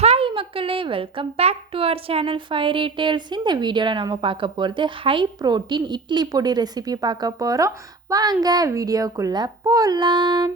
Hi மக்களே, welcome back to our channel fairy tales. இந்த வீடியோவில் நம்ம பார்க்க போகிறது ஹை ப்ரோட்டீன் இட்லி பொடி ரெசிபி பார்க்க போகிறோம். வாங்க வீடியோக்குள்ளே போகலாம்.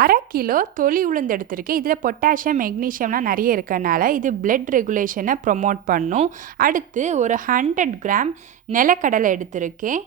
1/2 கிலோ தொளி உளுந்து எடுத்திருக்கேன். இதில் பொட்டாசியம் மெக்னீஷியம்லாம் நிறைய இருக்கனால இது பிளட் ரெகுலேஷனை ப்ரொமோட் பண்ணும். அடுத்து ஒரு 100 கிராம் நிலக்கடலை எடுத்திருக்கேன்.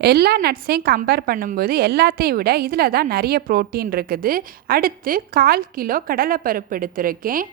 எல்லா நட்ஸையும் கம்பேர் பண்ணும்போது எல்லாத்தையும் விட இதில் தான் நிறைய ப்ரோட்டீன் இருக்குது. அடுத்து 1/4 கிலோ கடலைப்பருப்பு எடுத்திருக்கேன்.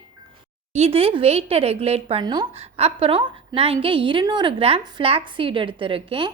இது வெயிட்டை ரெகுலேட் பண்ணும். அப்புறம் நான் இங்கே 200 கிராம் ஃப்ளாக்ஸ் சீட் எடுத்திருக்கேன்.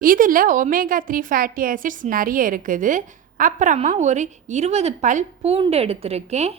இதில் ஒமேகா 3 ஃபேட்டி ஆசிட்ஸ் நிறைய இருக்குது. அப்புறமா ஒரு 20 பல் பூண்டு எடுத்திருக்கேன்.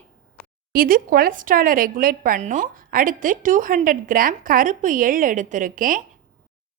இது கொலஸ்ட்ராலை ரெகுலேட் பண்ணும். அடுத்து 200 கிராம் கருப்பு எள் எடுத்திருக்கேன்.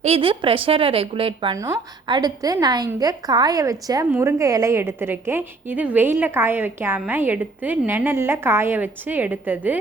இது ப்ரெஷரை ரெகுலேட் பண்ணும். அடுத்து நான் இங்கே காய வச்ச முருங்கை இலை எடுத்திருக்கேன். இது வெயிலில் காய வைக்காமல் எடுத்து நிழலில் காய வச்சு எடுத்தது.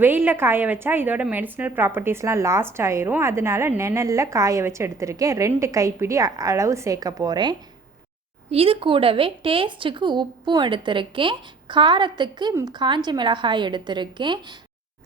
வெயிலில் காய வச்சா இதோட மெடிசினல் ப்ராப்பர்ட்டிஸ்லாம் லாஸ்ட் ஆயிரும். அதனால நிழலில் காய வச்சு எடுத்திருக்கேன். 2 கைப்பிடி அளவு சேர்க்க போகிறேன். இது கூடவே டேஸ்ட்டுக்கு உப்பும் எடுத்திருக்கேன். காரத்துக்கு காஞ்ச மிளகாய் எடுத்திருக்கேன்.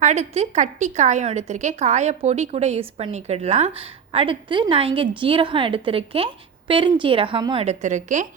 அடுத்து கட்டி காயம் எடுத்திருக்கேன். காய பொடி கூட யூஸ் பண்ணிக்கிடலாம். அடுத்து நான் இங்கே ஜீரகம் எடுத்திருக்கேன், பெருஞ்சீரகமும் எடுத்திருக்கேன்.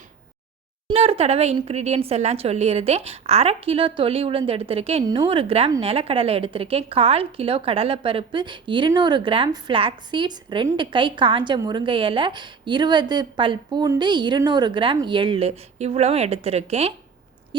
இன்னொரு தடவை இன்க்ரீடியன்ட்ஸ் எல்லாம் சொல்லியிருந்தேன். 1/2 கிலோ தொளி உளுந்து எடுத்திருக்கேன், 100 கிராம் நிலக்கடலை எடுத்திருக்கேன், 1/4 கிலோ கடலைப்பருப்பு, 200 கிராம் ஃப்ளாக்ஸ் சீட்ஸ், 2 கை காஞ்ச முருங்கை இலை, 20 பல் பூண்டு, 200 கிராம் எள் இவ்வளவும் எடுத்திருக்கேன்.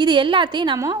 இது எல்லாத்தையும் நம்ம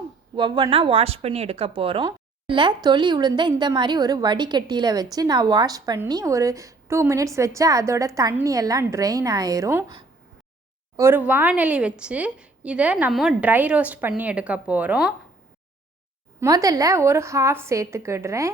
ஒவ்வொன்றா வாஷ் பண்ணி எடுக்க போகிறோம். இல்லை தொளி உளுந்த இந்த மாதிரி ஒரு வடிகட்டியில் வச்சு நான் வாஷ் பண்ணி ஒரு 2 மினிட்ஸ் வச்சா அதோட தண்ணி எல்லாம் ட்ரெயின் ஆயிரும். ஒரு வாணலி வச்சு இதை நம்ம ட்ரை ரோஸ்ட் பண்ணி எடுக்க போகிறோம். முதல்ல ஒரு ஹாஃப் சேர்த்துக்கிடுறேன்.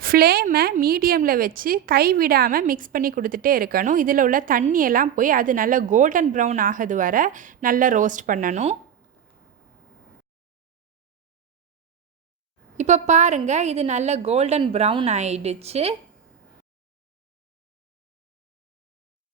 ஃப்ளேமை மீடியமில் வச்சு கைவிடாமல் மிக்ஸ் பண்ணி கொடுத்துட்டே இருக்கணும். இதில் உள்ள தண்ணியெல்லாம் போய் அது நல்லா கோல்டன் ப்ரௌன் ஆகுது வர நல்லா ரோஸ்ட் பண்ணணும். இப்போ பாருங்கள், இது நல்ல கோல்டன் ப்ரௌன் ஆயிடுச்சு.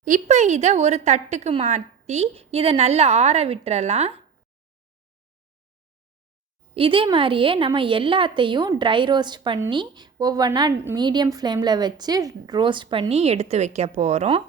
இப்போ இதை ஒரு தட்டுக்கு மாற்றி இதை நல்லா ஆற விட்டுறலாம். இதே மாதிரியே நம்ம எல்லாத்தையும் ட்ரை ரோஸ்ட் பண்ணி ஒவ்வொன்றா மீடியம் ஃப்ளேமில் வச்சு ரோஸ்ட் பண்ணி எடுத்து வைக்க போகிறோம்.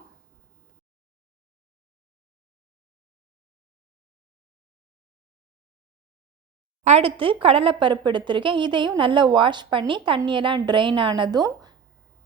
அடுத்து கடலைப்பருப்பு எடுத்திருக்கேன். இதையும் நல்லா வாஷ் பண்ணி தண்ணியெல்லாம் ட்ரெயின் ஆனதும்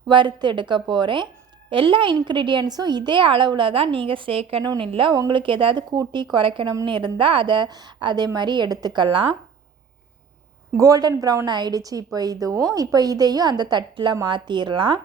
வறுத்து எடுக்க போகிறேன். எல்லா இன்க்ரீடியன்ட்ஸும் இதே அளவில் தான் நீங்கள் சேர்க்கணும்னு இல்லை. உங்களுக்கு ஏதாவது கூட்டி குறைக்கணும்னு இருந்தால் அதே மாதிரி எடுத்துக்கலாம். கோல்டன் ப்ரௌன் ஆகிடுச்சு. இப்போ இதையும் அந்த தட்டில் மாற்றிடலாம்.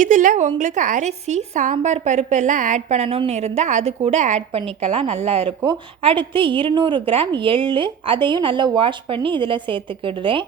இதில் உங்களுக்கு அரிசி சாம்பார் பருப்பு எல்லாம் ஆட் பண்ணணும்னு இருந்தால் அது கூட ஆட் பண்ணிக்கலாம், நல்லா இருக்கும். அடுத்து 200 கிராம் எள், அதையும் நல்லா வாஷ் பண்ணி இதில் சேர்த்துக்கிடுறேன்.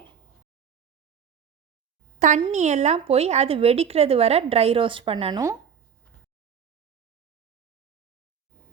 தண்ணி எல்லாம் போய் அது வெடிக்கிறது வர ட்ரை ரோஸ்ட் பண்ணணும்.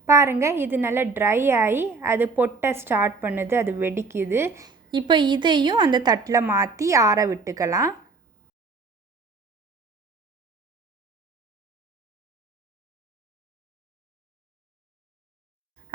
பாருங்கள், இது நல்லா ட்ரை ஆகி அது பொட்ட ஸ்டார்ட் பண்ணுது, அது வெடிக்குது. இப்போ இதையும் அந்த தட்டில் மாற்றி ஆற விட்டுக்கலாம்.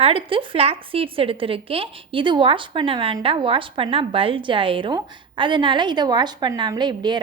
அடுத்து ஃப்ளாக்ஸ் சீட்ஸ் எடுத்திருக்கேன். இது வாஷ் பண்ண வேண்டாம், வாஷ் பண்ணால் பல்ஜ் ஆயிரும். அதனால் இதை வாஷ் பண்ணாமலே இப்படியே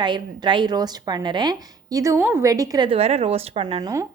ட்ரை ரோஸ்ட் பண்ணுறேன். இதுவும் வெடிக்கிறது வரை ரோஸ்ட் பண்ணணும்.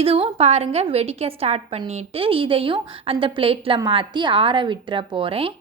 இதுவும் பாருங்கள் வெடிக்க ஸ்டார்ட் பண்ணிவிட்டு இதையும் அந்த பிளேட்டில் மாற்றி ஆற விட்டுற போகிறேன்.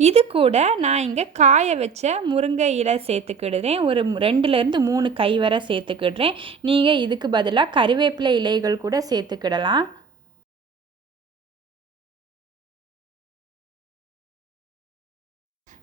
இது கூட நான் இங்கே காய வச்ச முருங்கை இலை சேர்த்துக்கிடுறேன். ஒரு 2லேருந்து 3 கை வரை சேர்த்துக்கிடுறேன். நீங்கள் இதுக்கு பதிலாக கறிவேப்பிலை இலைகள் கூட சேர்த்துக்கிடலாம்.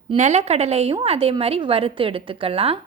நிலக்கடலையும் அதே மாதிரி வறுத்து எடுத்துக்கலாம்.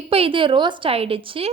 இப்போ இது ரோஸ்ட் ஆயிடுச்சு.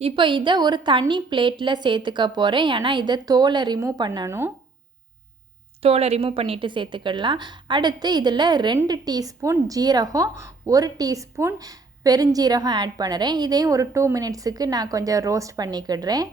இப்போ இதை ஒரு தனி பிளேட்டில் சேர்த்துக்க போகிறேன். ஏன்னா இதை தோலை ரிமூவ் பண்ணணும். தோலை ரிமூவ் பண்ணிவிட்டு சேர்த்துக்கிடலாம். அடுத்து இதில் 2 டீஸ்பூன் ஜீரகம், 1 டீஸ்பூன் பெருஞ்சீரகம் ஆட் பண்ணுறேன். இதையும் ஒரு 2 மினிட்ஸுக்கு நான் கொஞ்சம் ரோஸ்ட் பண்ணிக்கிடுறேன்.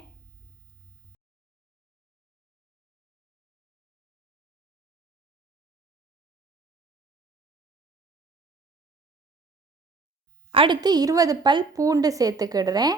அடுத்து 20 பல் பூண்டு சேர்த்துக்கிடுறேன்.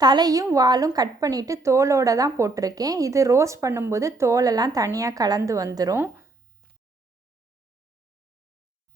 தலையும் வாலும் கட் பண்ணிவிட்டு தோலோடு தான் போட்டிருக்கேன். இது ரோஸ்ட் பண்ணும்போது தோலெல்லாம் தனியாக கலந்து வந்துடும்.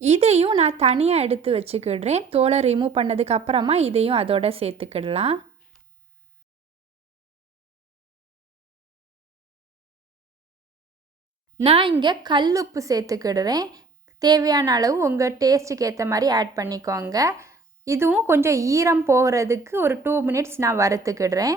இதையும் நான் தனியாக எடுத்து வச்சுக்கிடுறேன். தோலை ரிமூவ் பண்ணதுக்கு அப்புறமா இதையும் அதோட சேர்த்துக்கிடலாம். நான் இங்கே கல்லுப்பு சேர்த்துக்கிடுறேன். தேவையான அளவு உங்கள் டேஸ்ட்டுக்கு ஏற்ற மாதிரி ஆட் பண்ணிக்கோங்க. இதுவும் கொஞ்சம் ஈரம் போகிறதுக்கு ஒரு 2 மினிட்ஸ் நான் வறுத்துக்கிடுறேன்.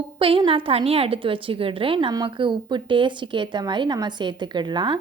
உப்பையும் நான் தனியாக எடுத்து வச்சுக்கிடுறேன். நமக்கு உப்பு டேஸ்ட்டுக்கு ஏற்ற மாதிரி நம்ம சேர்த்துக்கிடலாம்.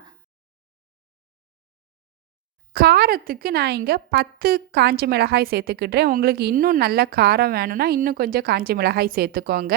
காரத்துக்கு நான் இங்கே 10 காஞ்ச மிளகாய் சேர்த்துக்கிடுறேன். உங்களுக்கு இன்னும் நல்ல காரம் வேணும்னா இன்னும் கொஞ்சம் காஞ்ச மிளகாய் சேர்த்துக்கோங்க.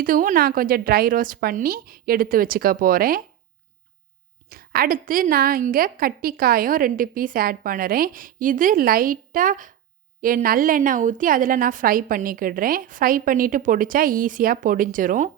இதுவும் நான் கொஞ்சம் ட்ரை ரோஸ்ட் பண்ணி எடுத்து வச்சுக்க போகிறேன். அடுத்து நான் இங்கே கட்டிக்காயும் 2 பீஸ் ஆட் பண்ணுறேன். இது லைட்டாக நல்லெண்ணெய் ஊற்றி அதில் நான் ஃப்ரை பண்ணிக்கிடுறேன். ஃப்ரை பண்ணிவிட்டு பொடிச்சா ஈஸியாக பொடிஞ்சிரும்.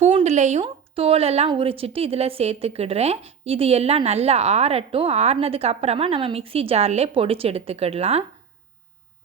பூண்டுலேயும் தோலெல்லாம் உரிச்சிட்டு இதில் சேர்த்துக்கிடுறேன். இது எல்லாம் நல்லா ஆறட்டும். ஆறினதுக்கு அப்புறமா நம்ம மிக்ஸி ஜார்லேயே பொடிச்சு எடுத்துக்கிடலாம்.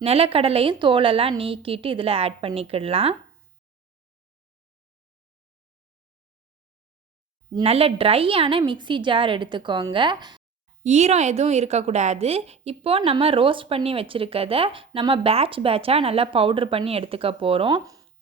நிலக்கடலையும் தோலெல்லாம் நீக்கிட்டு இதில் ஆட் பண்ணிக்கிடலாம். நல்ல ட்ரையான மிக்ஸி ஜார் எடுத்துக்கோங்க. ஈரம் எதுவும் இருக்கக்கூடாது. இப்போது நம்ம ரோஸ்ட் பண்ணி வச்சுருக்கதை நம்ம பேட்சாக நல்லா பவுட்ரு பண்ணி எடுத்துக்க போகிறோம்.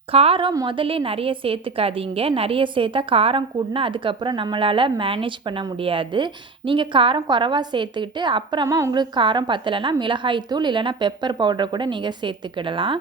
காரம் முதல்ல நிறைய சேர்த்துக்காதீங்க. நிறைய சேர்த்தா காரம் கூடினா அதுக்கப்புறம் நம்மளால் மேனேஜ் பண்ண முடியாது. நீங்கள் காரம் குறைவாக சேர்த்துக்கிட்டு அப்புறமா உங்களுக்கு காரம் பத்தலைன்னா மிளகாய்த்தூள் இல்லைனா பெப்பர் பவுடர் கூட நீங்கள் சேர்த்துக்கிடலாம்.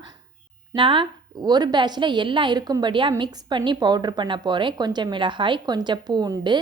நான் ஒரு பேட்சில் எல்லாம் இருக்கும்படியாக மிக்ஸ் பண்ணி பவுட்ரு பண்ண போகிறேன். கொஞ்சம் மிளகாய், கொஞ்சம் பூண்டு,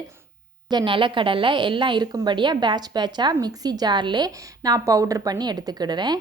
கொஞ்சம் நிலக்கடலை எல்லாம் இருக்கும்படியாக பேட்சாக மிக்ஸி ஜார்லே நான் பவுட்ரு பண்ணி எடுத்துக்கிடுறேன்.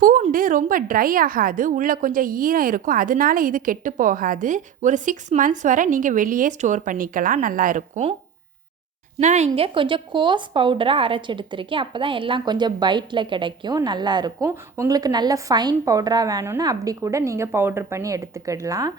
பூண்டு ரொம்ப ட்ரை ஆகாது, உள்ளே கொஞ்சம் ஈரம் இருக்கும். அதனால இது கெட்டு போகாது. ஒரு 6 மந்த்ஸ் வரை நீங்கள் வெளியே ஸ்டோர் பண்ணிக்கலாம், நல்லா இருக்கும். நான் இங்கே கொஞ்சம் கோஸ் பவுடராக அரைச்சி எடுத்துருக்கேன். அப்போ தான் எல்லாம் கொஞ்சம் பைட்டில் கிடைக்கும், நல்லா இருக்கும். உங்களுக்கு நல்ல ஃபைன் பவுடராக வேணும்னா அப்படி கூட நீங்கள் பவுட்ரு பண்ணி எடுத்துக்கிடலாம்.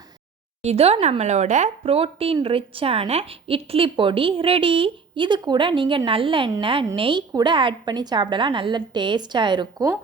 இதோ நம்மளோட ப்ரோட்டீன் ரிச்சான இட்லி பொடி ரெடி. இது கூட நீங்கள் நல்லெண்ணெய், நெய் கூட ஆட் பண்ணி சாப்பிடலாம், நல்ல டேஸ்ட்டாக இருக்கும்.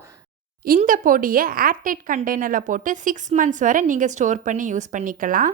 இந்த பொடியை ஏர்டைட் கண்டெய்னரில் போட்டு 6 மந்த்ஸ் வரை நீங்கள் ஸ்டோர் பண்ணி யூஸ் பண்ணிக்கலாம்.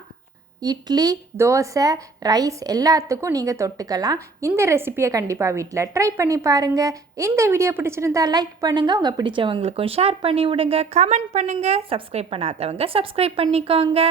இட்லி, தோசை, ரைஸ் எல்லாத்துக்கும் நீங்கள் தொட்டுக்கலாம். இந்த ரெசிபியை கண்டிப்பாக வீட்டில் ட்ரை பண்ணி பாருங்கள். இந்த வீடியோ பிடிச்சிருந்தா லைக் பண்ணுங்கள், உங்கள் பிடிச்சவங்களுக்கும் ஷேர் பண்ணி விடுங்க, கமெண்ட் பண்ணுங்கள். சப்ஸ்கிரைப் பண்ணாதவங்க சப்ஸ்கிரைப் பண்ணிக்கோங்க.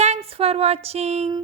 தேங்க்ஸ் ஃபார் வாட்சிங்.